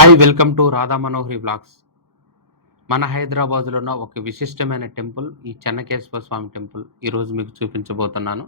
Hi! Welcome to Radha Manohari vlogs. మన హైదరాబాద్‌లో ఉన్న ఒక విశిష్టమైన టెంపుల్ ఈ చెన్నకేశవ స్వామి టెంపుల్. ఈరోజు మీకు చూపించబోతున్నాను.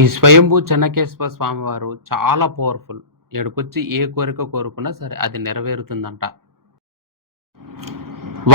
ఈ స్వయంభూ చెన్నకేశవ స్వామివారు చాలా పవర్‌ఫుల్. ఈడకొచ్చి ఏ కోరిక కోరుకున్నా సరే అది నెరవేరుతుందంట.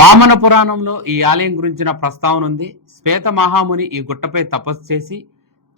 వామన పురాణంలో ఈ ఆలయం గురించిన ప్రస్తావన ఉంది. శ్వేత మహాముని ఈ గుట్టపై తపస్సు చేసి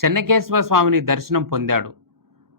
చెన్నకేశవ స్వామిని దర్శనం పొందాడు.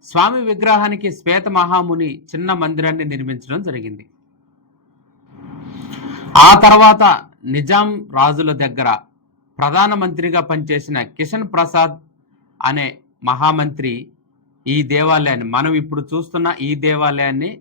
స్వామి విగ్రహానికి శ్వేత మహాముని చిన్న మందిరాన్ని నిర్మించడం జరిగింది. ఆ తర్వాత నిజాం రాజుల దగ్గర ప్రధానమంత్రిగా పనిచేసిన కిషన్ ప్రసాద్ అనే మహామంత్రి ఈ దేవాలయాన్ని, మనం ఇప్పుడు చూస్తున్న ఈ దేవాలయాన్ని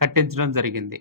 కట్టించడం జరిగింది.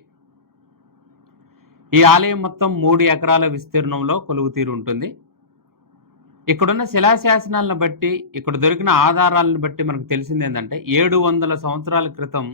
ఈ ఆలయం మొత్తం 3 ఎకరాల విస్తీర్ణంలో కొలువుతీరి ఉంటుంది. ఇక్కడున్న శిలాశాసనాలను బట్టి, ఇక్కడ దొరికిన ఆధారాలను బట్టి మనకు తెలిసింది ఏంటంటే 700 సంవత్సరాల క్రితం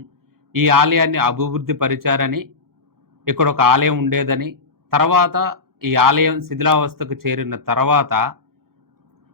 ఈ ఆలయాన్ని అభివృద్ధి పరిచారని, ఇక్కడ ఒక ఆలయం ఉండేదని, తర్వాత ఈ ఆలయం శిథిలావస్థకు చేరిన తర్వాత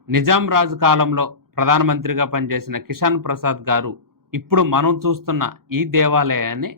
నిజాం రాజు కాలంలో ప్రధానమంత్రిగా పనిచేసిన కిషన్ ప్రసాద్ గారు ఇప్పుడు మనం చూస్తున్న ఈ దేవాలయాన్ని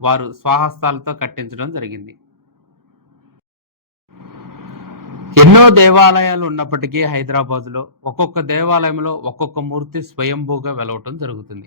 వారు స్వహస్తాలతో కట్టించడం జరిగింది. ఎన్నో దేవాలయాలు ఉన్నప్పటికీ హైదరాబాద్లో ఒక్కొక్క దేవాలయంలో ఒక్కొక్క మూర్తి స్వయంభూగా వెలవటం జరుగుతుంది.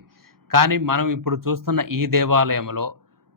కానీ మనం ఇప్పుడు చూస్తున్న ఈ దేవాలయంలో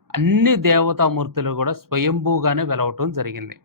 అన్ని దేవతామూర్తులు కూడా స్వయంభూగానే వెలవటం జరిగింది.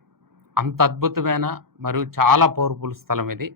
అంత అద్భుతమైన మరియు చాలా పవర్ఫుల్ స్థలం ఇది.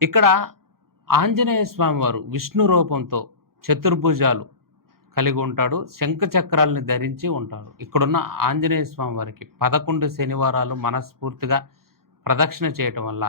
ఇక్కడ ఆంజనేయ స్వామి వారు విష్ణు రూపంతో చతుర్భుజాలు కలిగి ఉంటాడు. శంఖ చక్రాలను ధరించి ఉంటాడు. ఇక్కడున్న ఆంజనేయ స్వామి వారికి 11 శనివారాలు మనస్ఫూర్తిగా ప్రదక్షిణ చేయటం వల్ల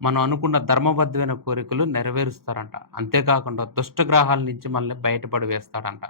మనం అనుకున్న ధర్మబద్ధమైన కోరికలు నెరవేరుస్తారంట. అంతేకాకుండా దుష్టగ్రహాల నుంచి మనల్ని బయటపడి వేస్తాడంట.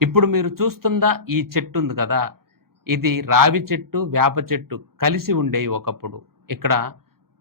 ఇప్పుడు మీరు చూస్తున్న ఈ చెట్టు ఉంది కదా, ఇది రావి చెట్టు, వేప చెట్టు కలిసి ఉండేవి ఒకప్పుడు. ఇక్కడ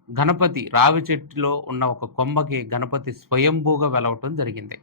గణపతి రావి చెట్టులో ఉన్న ఒక కొమ్మకి గణపతి స్వయంభూగా వెలవటం జరిగింది.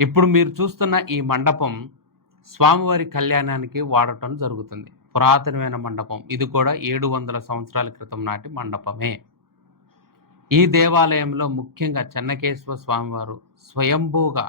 ఇప్పుడు మీరు చూస్తున్న ఈ మండపం స్వామివారి కళ్యాణానికి వాడటం జరుగుతుంది. పురాతనమైన మండపం. ఇది కూడా 700 సంవత్సరాల క్రితం నాటి మండపమే. ఈ దేవాలయంలో ముఖ్యంగా చెన్నకేశవ స్వామివారు స్వయంభూగా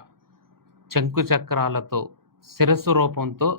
శంకు చక్రాలతో శిరస్సు రూపంతో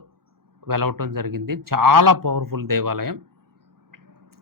వెలవటం జరిగింది. చాలా పవర్ఫుల్ దేవాలయం.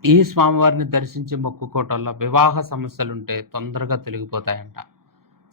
ఈ స్వామివారిని దర్శించి మొక్కుకోవటంలో వివాహ సమస్యలుంటే తొందరగా తొలగిపోతాయంట.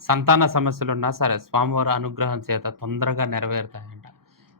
సంతాన సమస్యలున్నా సరే స్వామివారి అనుగ్రహం చేత తొందరగా నెరవేరుతాయంట.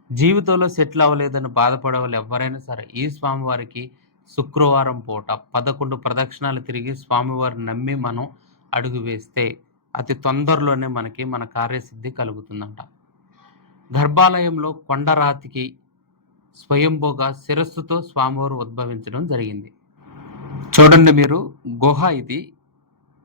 జీవితంలో సెటిల్ అవ్వలేదని బాధపడే వాళ్ళు ఎవరైనా సరే ఈ స్వామివారికి శుక్రవారం పూట 11 ప్రదక్షిణాలు తిరిగి స్వామివారిని నమ్మి మనం అడుగు వేస్తే అతి తొందరలోనే మనకి మన కార్యసిద్ధి కలుగుతుందంట. గర్భాలయంలో కొండరాతికి స్వయంభూగా శిరస్సుతో స్వామివారు ఉద్భవించడం జరిగింది. చూడండి మీరు, గుహ ఇది.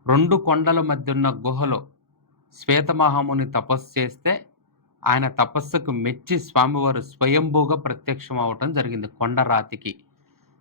2 కొండల మధ్య ఉన్న గుహలో శ్వేతమహాముని తపస్సు చేస్తే ఆయన తపస్సుకు మెచ్చి స్వామివారు స్వయంభూగా ప్రత్యక్షం అవటం జరిగింది కొండరాతికి.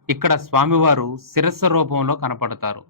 ఇక్కడ స్వామివారు శిరస్సు రూపంలో కనపడతారు.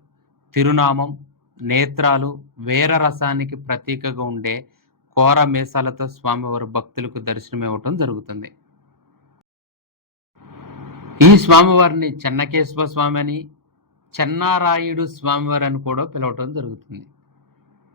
తిరునామం, నేత్రాలు, వీరరసానికి ప్రతీకగా ఉండే కోర మీసాలతో స్వామివారు భక్తులకు దర్శనమివ్వటం జరుగుతుంది. ఈ స్వామివారిని చెన్నకేశవ స్వామి అని, చెన్నారాయుడు స్వామివారు అని కూడా పిలవటం జరుగుతుంది.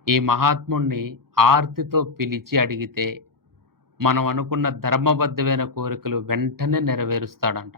ఈ మహాత్ముణ్ణి ఆర్తితో పిలిచి అడిగితే మనం అనుకున్న ధర్మబద్ధమైన కోరికలు వెంటనే నెరవేరుస్తాడంట.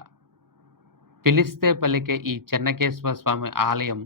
పిలిస్తే పలికే ఈ చెన్నకేశవ స్వామి ఆలయం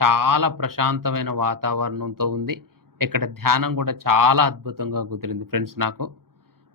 చాలా ప్రశాంతమైన వాతావరణంతో ఉంది. ఇక్కడ ధ్యానం కూడా చాలా అద్భుతంగా కుదిరింది ఫ్రెండ్స్ నాకు.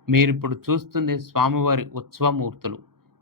మీరిప్పుడు చూస్తుంది స్వామివారి ఉత్సవమూర్తులు.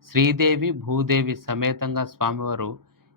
శ్రీదేవి, భూదేవి సమేతంగా స్వామివారు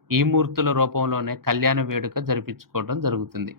ఈ మూర్తుల రూపంలోనే కళ్యాణ వేడుక జరిపించుకోవడం జరుగుతుంది.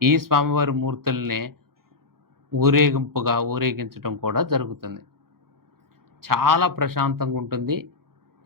ఈ స్వామివారి మూర్తుల్ని ఊరేగింపుగా ఊరేగించడం కూడా జరుగుతుంది. చాలా ప్రశాంతంగా ఉంటుంది.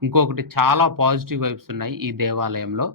ఇంకొకటి, చాలా పాజిటివ్ వైబ్స్ ఉన్నాయి ఈ దేవాలయంలో.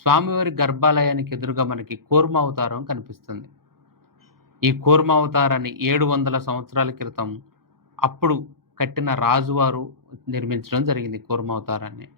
స్వామివారి గర్భాలయానికి ఎదురుగా మనకి కూర్మ అవతారం కనిపిస్తుంది. ఈ కూర్మ అవతారాన్ని 700 సంవత్సరాల క్రితం అప్పుడు కట్టిన రాజువారు నిర్మించడం జరిగింది కూర్మ అవతారాన్ని.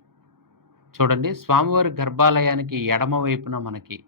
చూడండి, స్వామివారి గర్భాలయానికి ఎడమ వైపున మనకి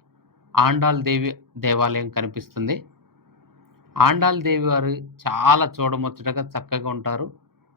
ఆండాల్ దేవి దేవాలయం కనిపిస్తుంది. ఆండాల్ దేవి వారు చాలా చూడముచ్చటగా చక్కగా ఉంటారు.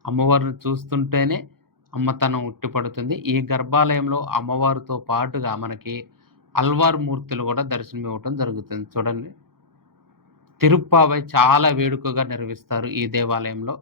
అమ్మవారిని చూస్తుంటేనే అమ్మతనం ఉట్టిపడుతుంది. ఈ గర్భాలయంలో అమ్మవారితో పాటుగా మనకి అల్వార్ మూర్తులు కూడా దర్శనమివ్వటం జరుగుతుంది. చూడండి, తిరుప్పావై చాలా వేడుకగా నిర్వహిస్తారు ఈ దేవాలయంలో.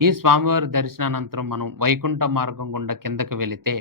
ఈ స్వామివారి దర్శనానంతరం మనం వైకుంఠ మార్గం గుండా కిందకి వెళితే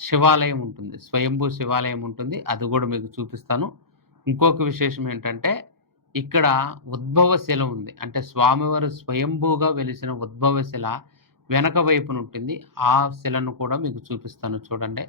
శివాలయం ఉంటుంది. స్వయంభూ శివాలయం ఉంటుంది. అది గూడా మీకు చూపిస్తాను. ఇంకొక విశేషం ఏంటంటే, ఇక్కడ ఉద్భవ శిల ఉంది. అంటే స్వామివారు స్వయంభూగా వెలిసిన ఉద్భవ శిల వెనక వైపునుంటుంది. ఆ శిలను కూడా మీకు చూపిస్తాను చూడండి.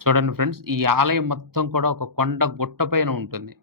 చూడండి ఫ్రెండ్స్, ఈ ఆలయం మొత్తం కూడా ఒక కొండ గుట్ట పైన ఉంటుంది.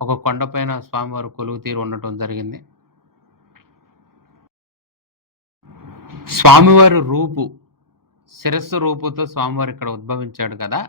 ఒక కొండ పైన స్వామివారు కొలువుతీరి ఉండటం జరిగింది. స్వామివారి రూపు, శిరస్సు రూపుతో స్వామివారు ఇక్కడ ఉద్భవించాడు కదా!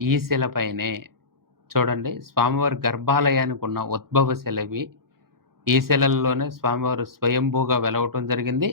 ఈ శిలపైనే చూడండి స్వామివారి గర్భాలయానికి ఉన్న ఉద్భవ శిలవి. ఈ శిలల్లోనే స్వామివారు స్వయంభూగా వెలవటం జరిగింది.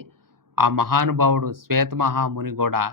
ఆ మహానుభావుడు శ్వేతమహాముని గూడా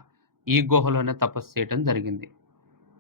ఈ గుహలోనే తపస్సు చేయటం జరిగింది.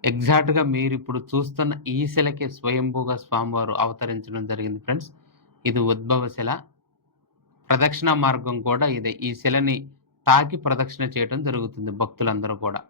ఎగ్జాక్ట్‌గా మీరిప్పుడు చూస్తున్న ఈ శిలకే స్వయంభూగా స్వామివారు అవతరించడం జరిగింది ఫ్రెండ్స్. ఇది ఉద్భవ శిల. ప్రదక్షిణ మార్గం కూడా ఇదే. ఈ శిలని తాకి ప్రదక్షిణ చేయటం జరుగుతుంది భక్తులందరూ కూడా.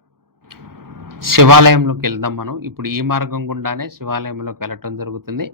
శివాలయంలోకి వెళ్దాం మనం. ఇప్పుడు ఈ మార్గం గుండానే శివాలయంలోకి వెళ్ళటం జరుగుతుంది.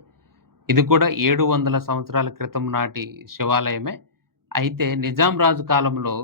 ఇది కూడా 700 సంవత్సరాల క్రితం నాటి శివాలయమే. అయితే నిజాం రాజు కాలంలో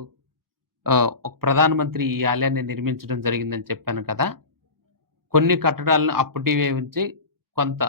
ఒక ప్రధానమంత్రి ఈ ఆలయాన్ని నిర్మించడం జరిగిందని చెప్పాను కదా! కొన్ని కట్టడాలను అప్పటివే ఉంచి కొంత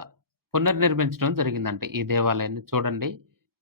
పునర్నిర్మించడం జరిగిందంట ఈ దేవాలయాన్ని. చూడండి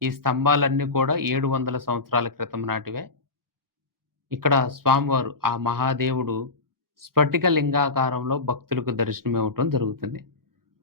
ఈ స్తంభాలన్నీ కూడా 700 సంవత్సరాల క్రితం నాటివే. ఇక్కడ స్వామివారు ఆ మహాదేవుడు స్ఫటిక లింగాకారంలో భక్తులకు దర్శనమివ్వటం జరుగుతుంది.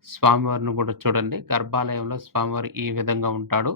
స్వామివారిని కూడా చూడండి. గర్భాలయంలో స్వామివారు ఈ విధంగా ఉంటాడు.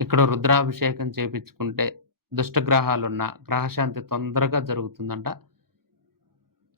ఇక్కడ రుద్రాభిషేకం చేపించుకుంటే దుష్టగ్రహాలున్న గ్రహశాంతి తొందరగా జరుగుతుందంట.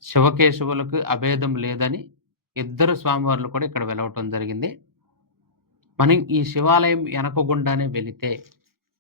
శివకేశవులకు అభేదం లేదని ఇద్దరు స్వామివార్లు కూడా ఇక్కడ వెలవటం జరిగింది. మనం ఈ శివాలయం వెనక గుండానే వెళితే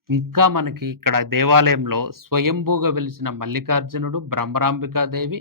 ఇంకా మనకి ఇక్కడ దేవాలయంలో స్వయంభూగా వెలిసిన మల్లికార్జునుడు, బ్రహ్మరాంబికాదేవి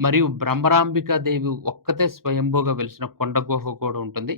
మరియు బ్రహ్మరాంబికాదేవి ఒక్కతే స్వయంభూగా వెలిసిన కొండ గుహ కూడా ఉంటుంది.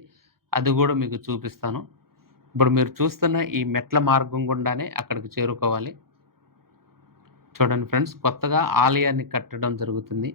అది కూడా మీకు చూపిస్తాను. ఇప్పుడు మీరు చూస్తున్న ఈ మెట్ల మార్గం గుండానే అక్కడికి చేరుకోవాలి. చూడండి ఫ్రెండ్స్, కొత్తగా ఆలయాన్ని కట్టడం జరుగుతుంది.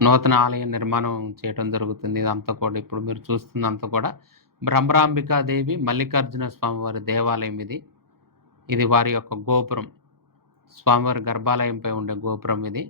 నూతన ఆలయ నిర్మాణం చేయటం జరుగుతుంది. ఇదంతా కూడా ఇప్పుడు మీరు చూస్తున్నంతా కూడా బ్రహ్మరాంబికాదేవి, మల్లికార్జున స్వామివారి దేవాలయం ఇది. ఇది వారి యొక్క గోపురం. స్వామివారి గర్భాలయంపై ఉండే గోపురం ఇది.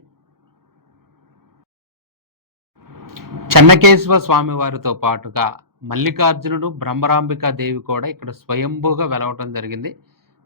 చెన్నకేశవ స్వామివారితో పాటుగా మల్లికార్జునుడు, బ్రహ్మరాంబికాదేవి కూడా ఇక్కడ స్వయంభూగా వెలవటం జరిగింది.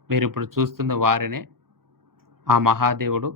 మీరు ఇప్పుడు చూస్తున్న వారినే ఆ మహాదేవుడు.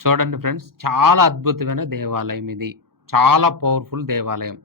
చూడండి ఫ్రెండ్స్, చాలా అద్భుతమైన దేవాలయం ఇది. చాలా పవర్ఫుల్ దేవాలయం.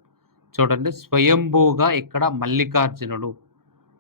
చూడండి స్వయంభూగా ఇక్కడ మల్లికార్జునుడు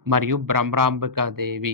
మరియు బ్రహ్మరాంబికాదేవి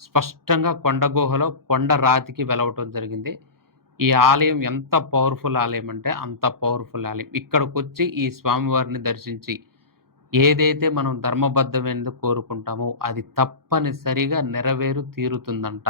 స్పష్టంగా కొండ గుహలో కొండ రాతికి వెలవటం జరిగింది. ఈ ఆలయం ఎంత పవర్ఫుల్ ఆలయం అంటే అంత పవర్ఫుల్ ఆలయం. ఇక్కడికి వచ్చి ఈ స్వామివారిని దర్శించి ఏదైతే మనం ధర్మబద్ధమైనది కోరుకుంటామో అది తప్పనిసరిగా నెరవేరు తీరుతుందంట.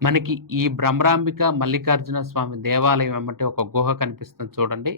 మనకి ఈ బ్రహ్మరాంబిక మల్లికార్జున స్వామి దేవాలయం వెంబటి ఒక గుహ కనిపిస్తుంది చూడండి.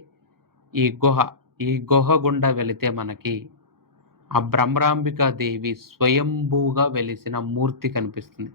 ఈ గుహ గుండా వెళితే మనకి ఆ బ్రహ్మరాంబికాదేవి స్వయంభూగా వెలిసిన మూర్తి కనిపిస్తుంది.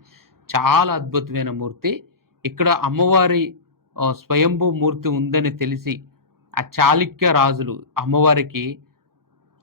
చాలా అద్భుతమైన మూర్తి. ఇక్కడ అమ్మవారి స్వయంభూ మూర్తి ఉందని తెలిసి ఆ చాళుక్య రాజులు అమ్మవారికి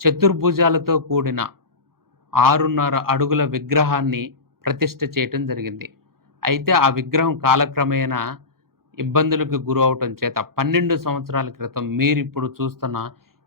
చతుర్భుజాలతో కూడిన 6.5 అడుగుల విగ్రహాన్ని ప్రతిష్ఠ చేయటం జరిగింది. అయితే ఆ విగ్రహం కాలక్రమేణా ఇబ్బందులకు గురవటం చేత 12 సంవత్సరాల క్రితం మీరిప్పుడు చూస్తున్న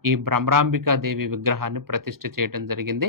ఈ బ్రహ్మరాంబికాదేవి విగ్రహాన్ని ప్రతిష్ఠ చేయటం జరిగింది.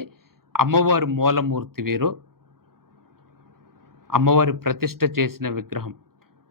అమ్మవారి మూలమూర్తి వీరు. అమ్మవారి ప్రతిష్ఠ చేసిన విగ్రహం.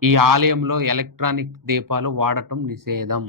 ఈ ఆలయంలో ఎలక్ట్రానిక్ దీపాలు వాడటం నిషేధం.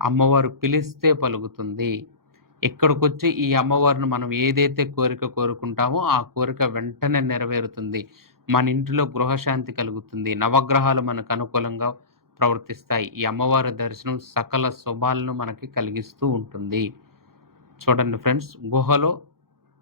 అమ్మవారు పిలిస్తే పలుకుతుంది. ఇక్కడికొచ్చి ఈ అమ్మవారిని మనం ఏదైతే కోరిక కోరుకుంటామో ఆ కోరిక వెంటనే నెరవేరుతుంది. మన ఇంటిలో గృహశాంతి కలుగుతుంది. నవగ్రహాలు మనకు అనుకూలంగా ప్రవర్తిస్తాయి. ఈ అమ్మవారి దర్శనం సకల శుభాలను మనకి కలిగిస్తూ ఉంటుంది. చూడండి ఫ్రెండ్స్, గుహలో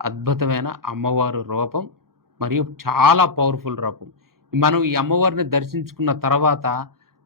అద్భుతమైన అమ్మవారు రూపం మరియు చాలా పవర్ఫుల్ రూపం. మనం ఈ అమ్మవారిని దర్శించుకున్న తర్వాత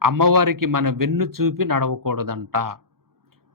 అమ్మవారికి మన వెన్ను చూపి నడవకూడదంట.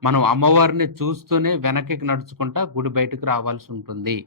మనం అమ్మవారిని చూస్తూనే వెనక్కి నడుచుకుంటా గుడి బయటకు రావాల్సి ఉంటుంది.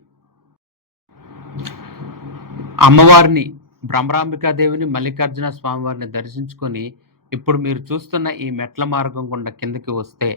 అమ్మవారిని బ్రహ్మరాంబికాదేవిని, మల్లికార్జున స్వామివారిని దర్శించుకొని ఇప్పుడు మీరు చూస్తున్న ఈ మెట్ల మార్గం గుండా కిందకి వస్తే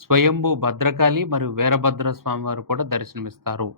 స్వయంభూ భద్రకాళి మరియు వీరభద్ర స్వామివారు కూడా దర్శనమిస్తారు.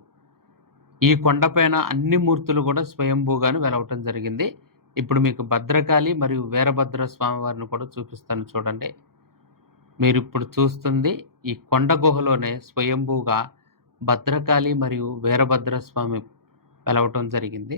ఈ కొండపైన అన్ని మూర్తులు కూడా స్వయంభూగాను వెలవటం జరిగింది. ఇప్పుడు మీకు భద్రకాళి మరియు వీరభద్ర స్వామివారిని కూడా చూపిస్తాను చూడండి. మీరిప్పుడు చూస్తుంది ఈ కొండ గుహలోనే స్వయంభూగా భద్రకాళి మరియు వీరభద్ర స్వామి వెలవటం జరిగింది.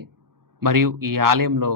మరియు ఈ ఆలయంలో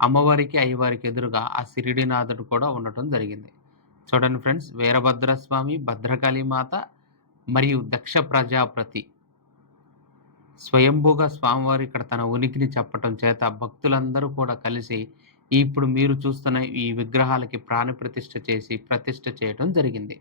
అమ్మవారికి, అయ్యవారికి ఎదురుగా ఆ షిరిడీనాథుడు కూడా ఉండటం జరిగింది. చూడండి ఫ్రెండ్స్, వీరభద్ర స్వామి, భద్రకాళి మాత మరియు దక్ష ప్రజాపతి స్వయంభూగా స్వామివారు ఇక్కడ తన ఉనికిని చెప్పటం చేత భక్తులందరూ కూడా కలిసి ఇప్పుడు మీరు చూస్తున్న ఈ విగ్రహాలకి ప్రాణప్రతిష్ఠ చేసి ప్రతిష్ఠ చేయటం జరిగింది.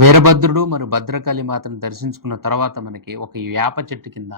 వీరభద్రుడు మరియు భద్రకాళి మాతను దర్శించుకున్న తర్వాత మనకి ఒక వేప చెట్టు కింద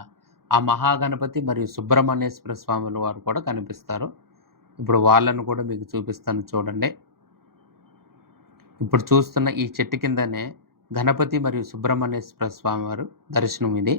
ఆ మహాగణపతి మరియు సుబ్రహ్మణ్యేశ్వర స్వాముల వారు కూడా కనిపిస్తారు. ఇప్పుడు వాళ్ళను కూడా మీకు చూపిస్తాను చూడండి. ఇప్పుడు చూస్తున్న ఈ చెట్టు కిందనే గణపతి మరియు సుబ్రహ్మణ్యేశ్వర స్వామివారు దర్శనం ఇది.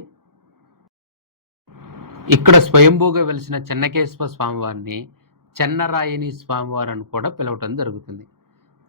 ఇక్కడ స్వయంభూగా వెలిసిన చెన్నకేశ్వర స్వామివారిని చెన్నరాయని స్వామివారు అని కూడా పిలవటం జరుగుతుంది.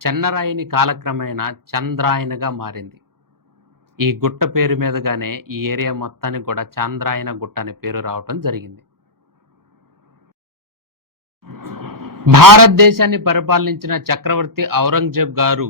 చెన్నరాయని కాలక్రమేణా చంద్రాయనగా మారింది. ఈ గుట్ట పేరు మీదుగానే ఈ ఏరియా మొత్తానికి కూడా చాంద్రాయన గుట్ట అనే పేరు రావటం జరిగింది. భారతదేశాన్ని పరిపాలించిన చక్రవర్తి ఔరంగజేబ్ గారు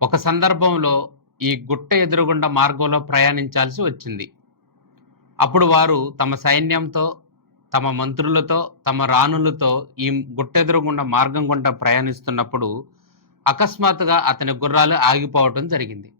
ఒక సందర్భంలో ఈ గుట్ట ఎదురుగుండా మార్గంలో ప్రయాణించాల్సి వచ్చింది. అప్పుడు వారు తమ సైన్యంతో, తమ మంత్రులతో, తమ రాణులతో ఈ గుట్ట ఎదురుగుండా మార్గం గుండా ప్రయాణిస్తున్నప్పుడు అకస్మాత్తుగా అతని గుర్రాలు ఆగిపోవటం జరిగింది.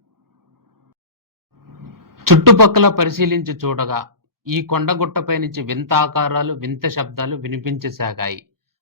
చుట్టుపక్కల పరిశీలించి చూడగా ఈ కొండగుట్టపై నుంచి వింత ఆకారాలు, వింత శబ్దాలు వినిపించసాగాయి.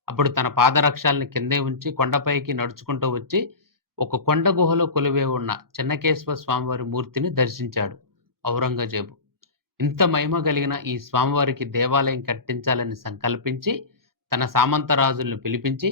అప్పుడు తన పాదరక్షాలను కిందే ఉంచి కొండపైకి నడుచుకుంటూ వచ్చి ఒక కొండ గుహలో కొలువై ఉన్న చెన్నకేశ్వర స్వామివారి మూర్తిని దర్శించాడు ఔరంగజేబు. ఇంత మహిమ కలిగిన ఈ స్వామివారికి దేవాలయం కట్టించాలని సంకల్పించి తన సామంత రాజులను పిలిపించి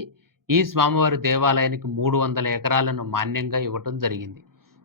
ఈ స్వామివారి దేవాలయానికి 300 ఎకరాలను మాన్యంగా ఇవ్వటం జరిగింది.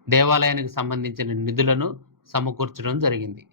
దేవాలయానికి సంబంధించిన నిధులను సమకూర్చడం జరిగింది.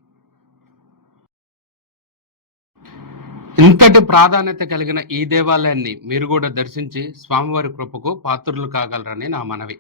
ఇంతటి ప్రాధాన్యత కలిగిన ఈ దేవాలయాన్ని మీరు కూడా దర్శించి స్వామివారి కృపకు పాత్రులు కాగలరని నా మనవి.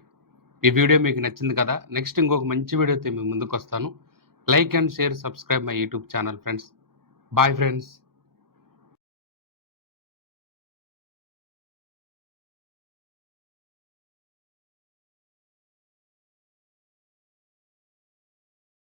ఈ వీడియో మీకు నచ్చింది కదా? నెక్స్ట్ ఇంకొక మంచి వీడియోతో మీ ముందుకు వస్తాను. Like and share, subscribe my YouTube channel friends. Bye friends.